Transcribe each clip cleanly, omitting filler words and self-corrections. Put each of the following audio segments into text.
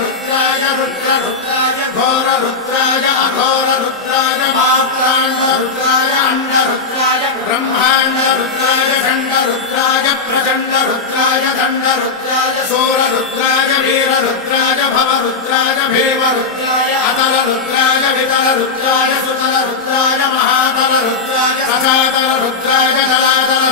रुद्राय रुद्राय घोर रुद्राय अघोर रुद्राय मात्राण्ड रुद्राय अंड रुद्राय ब्रह्मांड रुद्राय खंड रुद्राय प्रचंड रुद्राय दंड रुद्राय सूर रुद्राय वीर रुद्राय भव रुद्राय भीम रुद्राय अतल रुद्राय वितल रुद्राय सुतल रुद्राय महातल रुद्राय रसातल रुद्राय जलातल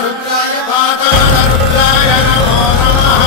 रुद्राय पाताल रुद्राय नमो नमः।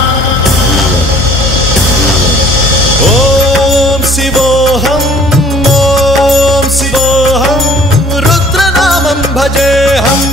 ओम शिवोऽहं रुद्रनामं भजेऽहम्।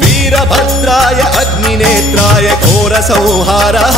वीरभद्राय अग्निनेत्राय घोरसंहारः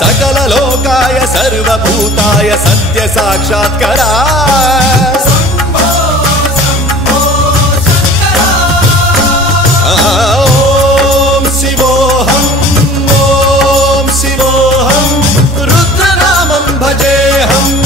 सकललोकाय सर्वभूताय सत्यसाक्षात्करा। ओम शिवोऽहं रुद्रनामं भजेऽहम्।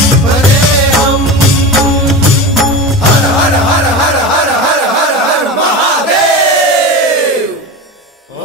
हर हर हर हर हर हर हर हर महादेव।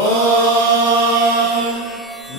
ओम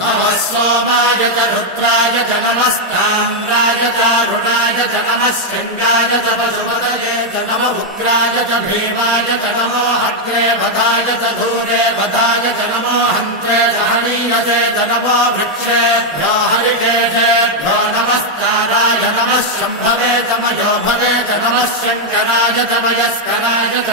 नमः सोमाय च रुद्राय च नमस्ताम्राय च रुणाय च नमः शृङ्गाय च पशुपतये च नमः उग्राय च भीमाय च नमो अग्रे वधाय च धूरे वधाय च नमो हन्त्रे च हनीयसे च नमो वृक्षेभ्यो हरिकेशेभ्यो नमस्काराय नमः शम्भवे च मयोभवे च नमः शङ्कराय च मयस्कराय च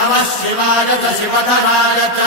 नमः शिवाय च शिवधराय च।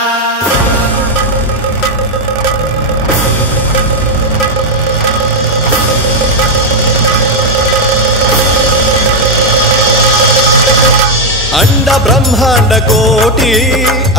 अंड ब्रह्मांड कोटि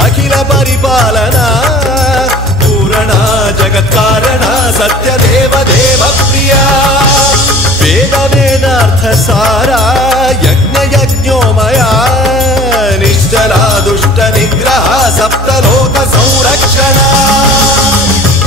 अखिल परिपालना पूरणा जगत्कारणा सत्यदेव देव प्रिया। वेद वेदार्थ सारा यज्ञ यज्ञोमया निश्चला दुष्ट निग्रह सप्तलोक संरक्षणा।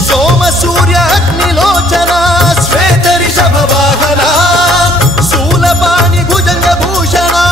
सोम सूर्य अग्निलोचना श्वेत ऋषभ वाहना शूलपाणि भुजंग भूषणा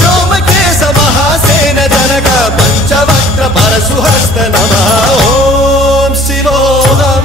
व्योमकेश महासेन जनक पंचवक्त्र परशुहस्त नमः। ओम शिवोऽहं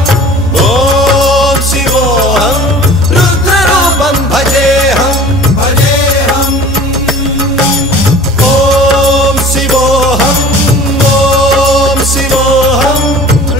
रुद्ररूपं भजेऽहम्। ओम शिवोऽहं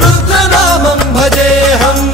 रुद्रनामं भजेऽहम्।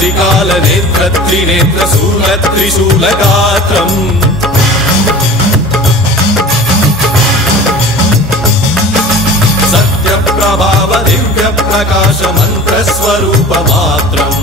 त्रिकाल नेत्र त्रिनेत्र शूल त्रिशूलगात्रम् सत्यप्रभाव दिव्य प्रकाश मंत्र स्वरूप मात्रम्।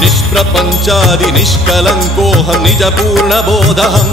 निष्प्रपंचादि निष्कलंकोऽहं निज पूर्ण बोधहं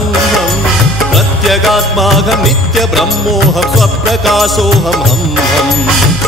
प्रत्यगात्माहं नित्य ब्रह्मोऽहं स्वप्रकाशोऽहं हम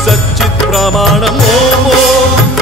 सच्चित् प्रमाणम् ओम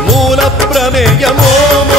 मूल प्रमेयम् ओम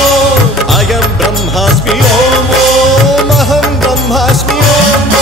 अयं ब्रह्मास्मि ओम अहं ब्रह्मास्मि ओम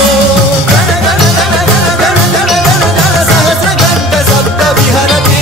सहस्रघंट शब्द विहरति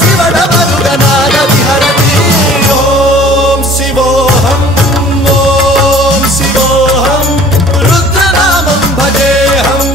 शिवडमरुगनाद विहरति। ओम शिवोऽहं रुद्रनामं भजेऽहम्।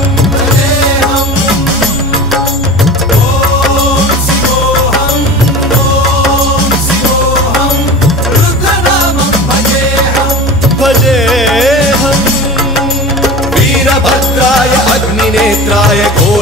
ओम शिवोऽहं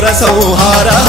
नरसंहारः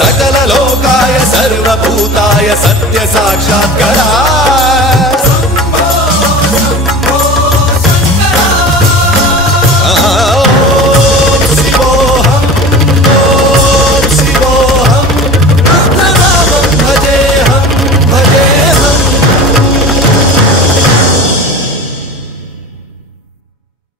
सकललोकाय सर्वभूताय सत्य साक्षात्कारः